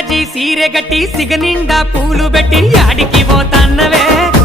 సీరె గట్టి సిగనిండా పూలు పెట్టి యాడికి పోతాన్నవే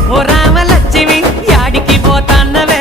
ఓ రామలక్ష్మి యాడికి పోతాన్నవే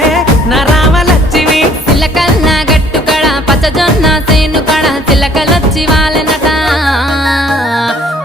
నా రామలక్ష్మి చిలకల్ల గట్టు కడ పచ్చజొన్న సేను కడ చిలకలొచ్చి వాలెనట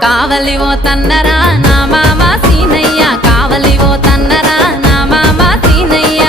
కావలి ఓ తన్నరా నా మామ సీనయ్య కావలి ఓ తన్నరా నా మామ సీనయ్య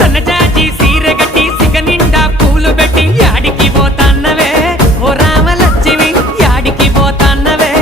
సన్నజాజి సీరె గట్టి సిగనిండా పూలు పెట్టి యాడికి పోతాన్నవే ఓ రామలక్ష్మి యాడికి పోతాన్నవే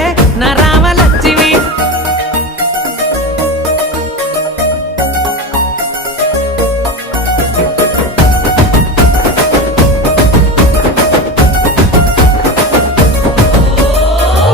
నా రామలక్ష్మి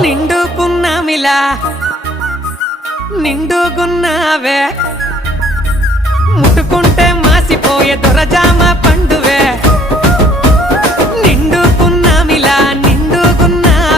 నిండుకున్నామిలా నిండుకున్నావే ముట్టుకుంటే మాసిపోయే దొరజామ